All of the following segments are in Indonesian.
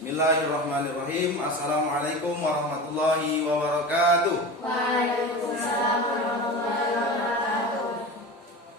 Bismillahirrahmanirrahim. Assalamualaikum warahmatullahi wabarakatuh. Waalaikumsalam warahmatullahi wabarakatuh.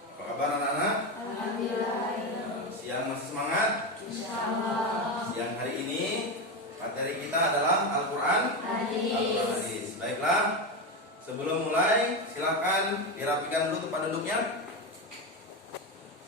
Apa kabar anak-anak? Alhamdulillah. Siang masih semangat? Insyaallah. Siang hari ini materi kita adalah Al-Quran Hadis. Baiklah, sebelum mulai silakan dirapikan dulu tempat duduknya.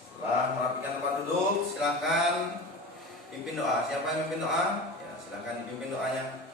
Setelah merapikan tempat duduk, silakan pimpin doa. Siapa yang pimpin doa? Ya, silakan dipimpin doanya.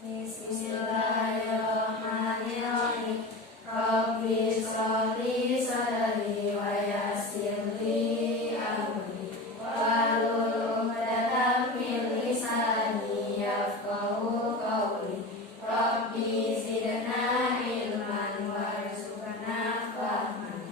Bismillahirrahmanirrahim. Rabbi shrah li sadri wa yassir li amri wahlul 'uqdatam min lisani yafqahu qawli. Rabbi zidna ilman warzuqna fahman.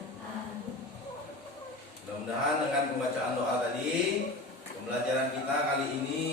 Mudah-mudahan dengan pembacaan doa tadi, pembelajaran kita kali ini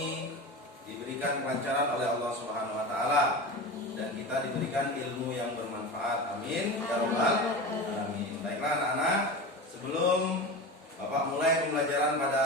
diberikan kelancaran oleh Allah Subhanahu wa taala dan kita diberikan ilmu yang bermanfaat. Amin ya rabbal alamin. Baiklah anak-anak, sebelum Bapak mulai pembelajaran pada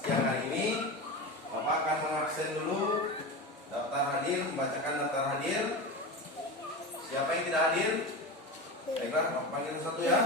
siang hari ini, Bapak akan mengabsen dulu daftar hadir, membacakan daftar hadir. Siapa yang tidak hadir? Baiklah, Bapak panggil satu ya.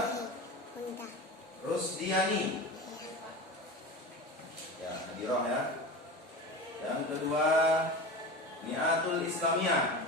Rusdiani. Ya, hadiroh ya. Yang kedua, Niatul Islamiyah.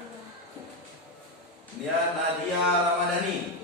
Dia Nadia Ramadhani.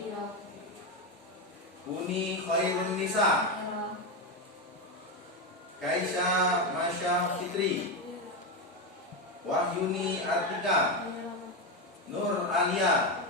Uni Khairun Nisa. Kaisha Masya Fitri. Wahyuni Artika. Nur Alia.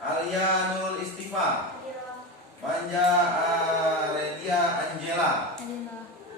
Alia Nurul Istifa. Manja Arelia Angela.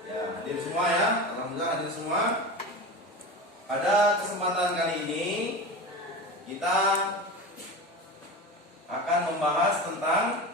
Ya, hadir semua ya. Alhamdulillah hadir semua. Pada kesempatan kali ini kita akan membahas tentang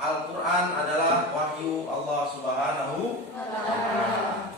Al-Quran adalah wahyu Allah Subhanahu wa ta'ala.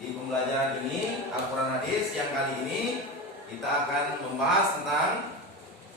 Di pembelajaran ini Al-Quran Hadis yang kali ini kita akan membahas tentang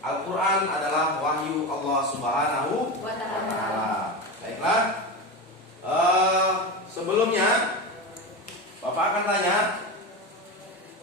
Al-Quran adalah wahyu Allah Subhanahu wa ta'ala. Baiklah, sebelumnya Bapak akan tanya,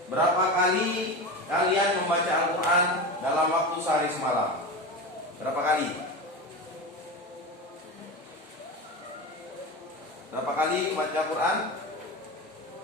berapa kali kalian membaca Al-Quran dalam waktu sehari semalam? Berapa kali? Berapa kali membaca Al-Quran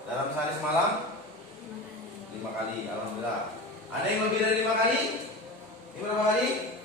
dalam sehari semalam? 5 kali, alhamdulillah. Ada yang lebih dari 5 kali? Ini berapa kali?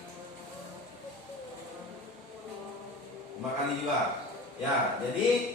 5 kali juga. Ya, jadi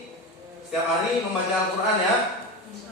setiap hari membaca Al-Quran ya.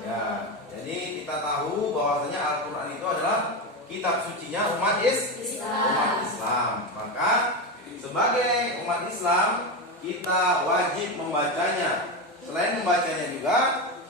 Ya, jadi kita tahu bahwasanya Al-Quran itu adalah kitab sucinya umat Islam. Maka sebagai umat Islam kita wajib membacanya. Selain membacanya juga,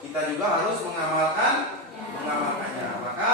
kita juga harus mengamalkannya. Maka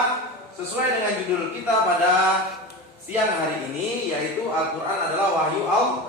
sesuai dengan judul kita pada siang hari ini, yaitu Al-Quran adalah wahyu Allah.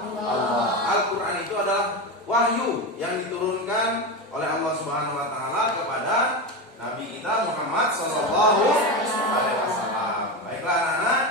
Al-Quran itu adalah wahyu yang diturunkan oleh Allah Subhanahu wa ta'ala kepada Nabi kita Muhammad sallallahu alaihi wasallam. Baiklah anak-anak,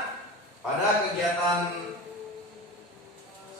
pada kegiatan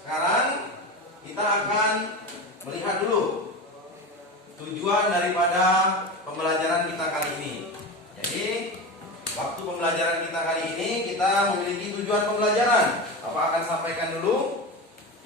sekarang kita akan melihat dulu tujuan daripada pembelajaran kita kali ini. Jadi waktu pembelajaran kita kali ini kita memiliki tujuan pembelajaran. Apa akan sampaikan dulu?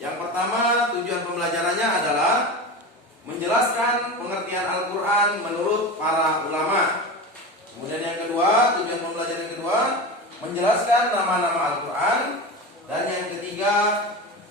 Yang pertama, tujuan pembelajarannya adalah menjelaskan pengertian Al-Quran menurut para ulama. Kemudian yang kedua, tujuan pembelajaran yang kedua, menjelaskan nama-nama Al-Quran. Dan yang ketiga,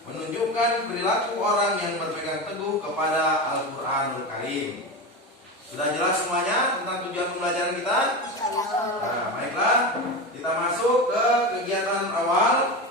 menunjukkan perilaku orang yang berpegang teguh kepada Al-Quranul Karim. Sudah jelas semuanya tentang tujuan pembelajaran kita? Nah, baiklah, kita masuk ke kegiatan awal,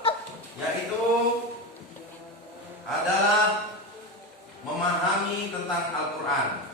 yaitu adalah memahami tentang Al-Quran.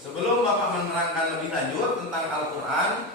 Sebelum Bapak menerangkan lebih lanjut tentang Al-Quran,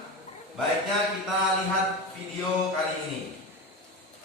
baiknya kita lihat video kali ini.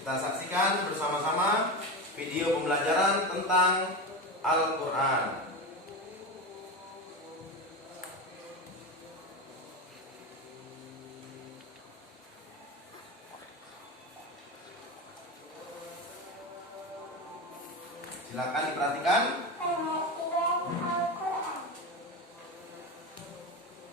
Kita saksikan bersama-sama video pembelajaran tentang Al-Quran. Silakan diperhatikan.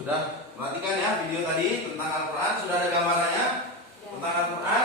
Sudah perhatikan ya video tadi tentang Al-Quran, sudah ada gambarannya tentang Al-Quran.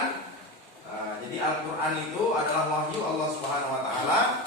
Nah, jadi Al-Quran itu adalah wahyu Allah Subhanahu Wa Taala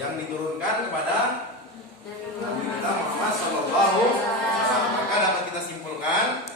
yang diturunkan kepada Nabi kita Muhammad Sallallahu Alaihi Wasallam. Maka dapat kita simpulkan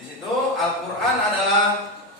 di situ Al-Quran adalah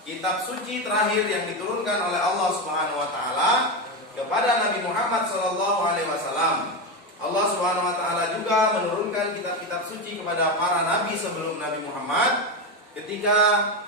kitab suci terakhir yang diturunkan oleh Allah Subhanahu Wa Taala kepada Nabi Muhammad Sallallahu Alaihi Wasallam. Allah Subhanahu Wa Taala juga menurunkan kitab-kitab suci kepada para nabi sebelum Nabi Muhammad. Ketika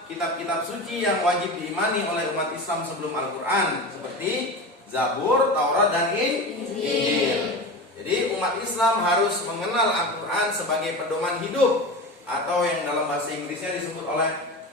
kitab-kitab suci yang wajib diimani oleh umat Islam sebelum Al-Quran seperti Zabur, Taurat, dan Injil. Jadi umat Islam harus mengenal Al-Quran sebagai pedoman hidup, atau yang dalam bahasa Inggrisnya disebut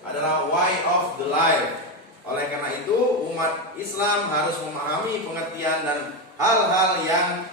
adalah way of the life. Oleh karena itu umat Islam harus memahami pengertian dan hal-hal yang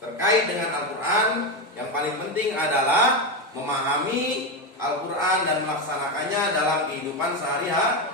terkait dengan Al-Quran. Yang paling penting adalah memahami Al-Quran dan melaksanakannya dalam kehidupan sehari-hari.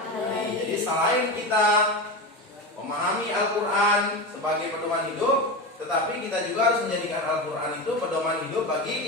Jadi selain kita memahami Al-Quran sebagai pedoman hidup, tetapi kita juga harus menjadikan Al-Quran itu pedoman hidup bagi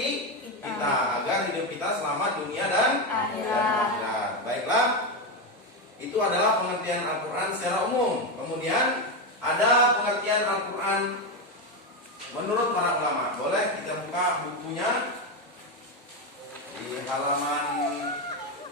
kita, agar hidup kita selamat dunia dan akhirat. Baiklah, itu adalah pengertian Al-Quran secara umum. Kemudian ada pengertian Al-Quran menurut para ulama. Boleh kita buka bukunya di halaman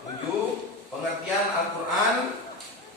7, pengertian Al-Quran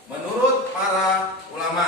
menurut para ulama.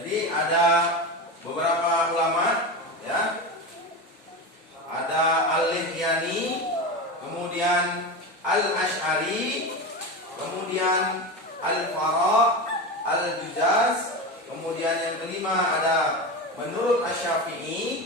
Jadi ada beberapa ulama ya. Ada Al-Lihyani, kemudian Al-Asy'ari, kemudian Al-Fara', Al-Juzaz, kemudian yang kelima ada menurut Asy-Syafi'i,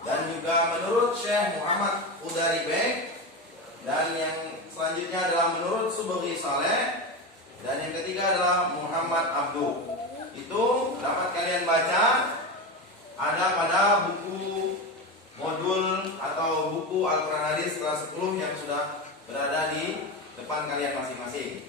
dan juga menurut Syekh Muhammad Udaribek, dan yang selanjutnya adalah menurut Subaghi Saleh, dan yang ketiga adalah Muhammad Abdu. Itu dapat kalian baca, ada pada buku modul atau buku Al-Quran Hadis kelas 10 yang sudah berada di depan kalian masing-masing.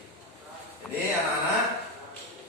Jadi anak-anak,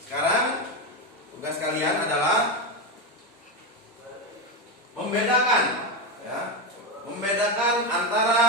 sekarang tugas kalian adalah membedakan antara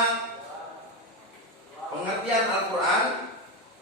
pengertian Al-Quran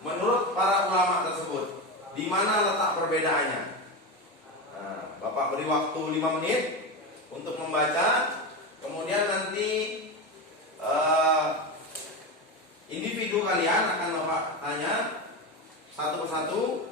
menurut para ulama tersebut. Di mana letak perbedaannya? Nah, Bapak beri waktu 5 menit untuk membaca. Kemudian nanti individu kalian akan Bapak tanya satu persatu,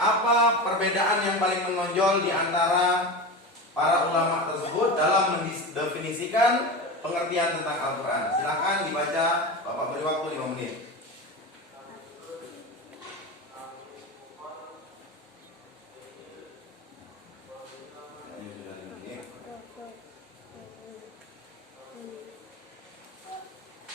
apa perbedaan yang paling menonjol di antara para ulama tersebut dalam mendefinisikan pengertian tentang Al-Quran. Silakan dibaca, Bapak beri waktu 5 menit.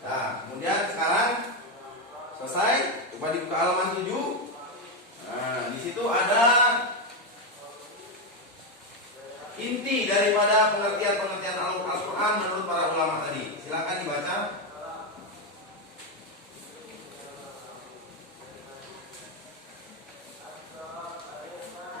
Nah, kemudian sekarang selesai, coba dibuka halaman 7. Nah, di situ ada inti daripada pengertian Al-Quran menurut para ulama tadi. Silakan dibaca.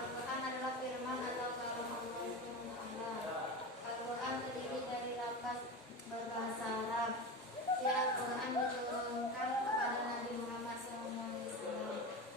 Al-Quran adalah firman atau kalam Allah SWT. Al-Quran terdiri dari lafaz berbahasa Arab. Al-Quran diturunkan kepada Nabi Muhammad SAW.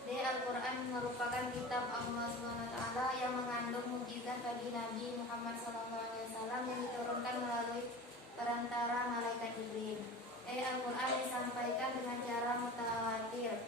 Al-Quran merupakan kitab Allah SWT yang mengandung mukjizat bagi Nabi Muhammad SAW yang diturunkan melalui perantara malaikat Jibril. Al-Quran disampaikan dengan cara mutawatir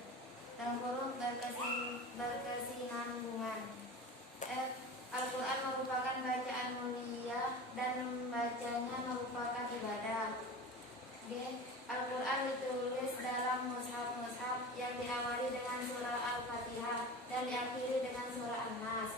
dan huruf berkesinambungan. Al-Quran merupakan bacaan mulia dan membacanya merupakan ibadah. Al-Quran ditulis dalam mushaf-mushaf yang diawali dengan surah Al-Fatihah dan diakhiri dengan surah An-Nas.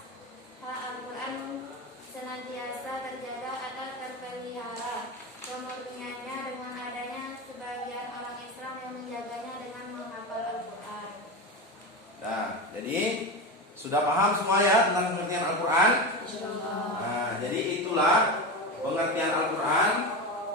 Al-Quran senantiasa terjaga atau terpelihara kemurniannya dengan adanya sebagian orang Islam yang menjaganya dengan menghafal Al-Quran. Nah, jadi sudah paham semua ya tentang pengertian Al-Quran? Nah, jadi itulah pengertian Al-Quran.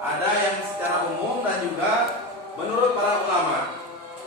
Ada yang secara umum dan juga menurut para ulama.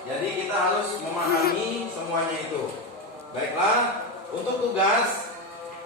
Jadi kita harus memahami semuanya itu. Baiklah, untuk tugas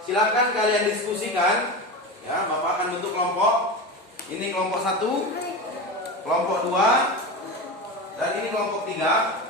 silakan kalian diskusikan. Ya, Bapak akan bentuk kelompok. Ini kelompok 1, kelompok 2, dan ini kelompok 3.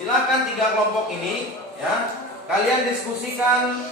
Silakan 3 kelompok ini, ya, kalian diskusikan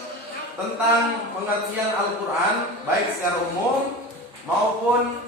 tentang pengertian Al-Quran baik secara umum maupun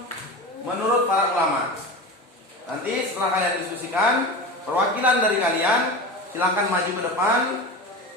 menurut para ulama. Nanti setelah kalian diskusikan, perwakilan dari kalian silakan maju ke depan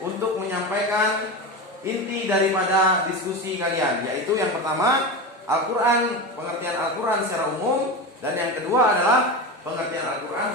untuk menyampaikan inti daripada diskusi kalian, yaitu yang pertama Al-Quran, pengertian Al-Quran secara umum, dan yang kedua adalah pengertian Al-Quran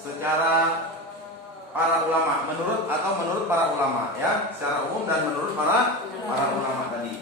secara para ulama, menurut para ulama, ya, secara umum dan menurut para ulama tadi.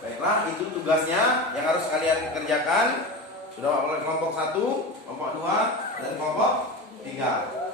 Baiklah, itu tugasnya yang harus kalian kerjakan. Sudah oleh kelompok 1, kelompok 2, dan kelompok 3.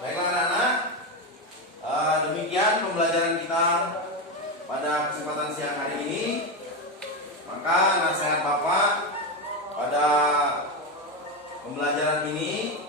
Baiklah anak-anak, demikian pembelajaran kita pada kesempatan siang hari ini. Maka nasihat Bapak pada pembelajaran ini,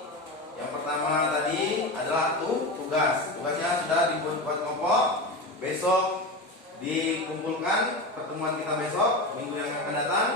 yang pertama tadi adalah tugas. Tugasnya sudah dibuat kelompok. Besok dikumpulkan pertemuan kita besok, minggu yang akan datang.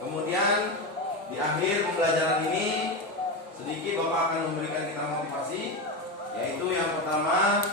Kemudian di akhir pembelajaran ini sedikit Bapak akan memberikan kita motivasi, yaitu yang pertama,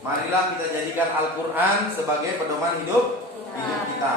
marilah kita jadikan Al-Quran sebagai pedoman hidup kita.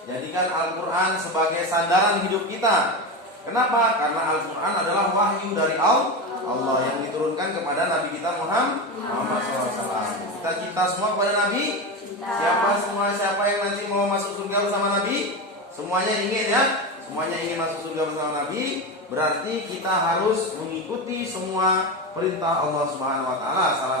Jadikan Al-Quran sebagai sandaran hidup kita. Kenapa? Karena Al-Quran adalah wahyu dari Allah yang diturunkan kepada Nabi kita Muhammad SAW. Kita cinta semua kepada Nabi. Siapa yang nanti mau masuk surga bersama Nabi? Semuanya ingin, ya? Semuanya ingin masuk surga bersama Nabi. Berarti kita harus mengikuti semua perintah Allah Subhanahu wa taala. Salah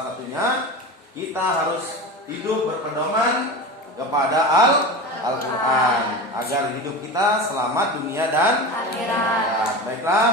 satunya kita harus hidup berpedoman kepada Al-Quran agar hidup kita selamat dunia dan akhirat. Baiklah,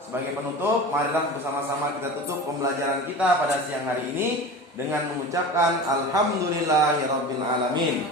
sebagai penutup, marilah bersama-sama kita tutup pembelajaran kita pada siang hari ini dengan mengucapkan Alhamdulillahirabbil alamin.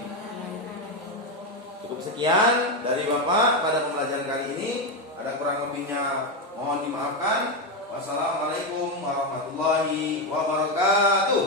Cukup sekian dari Bapak pada pembelajaran kali ini. Ada kurang lebihnya mohon dimaafkan. Wassalamualaikum warahmatullahi wabarakatuh.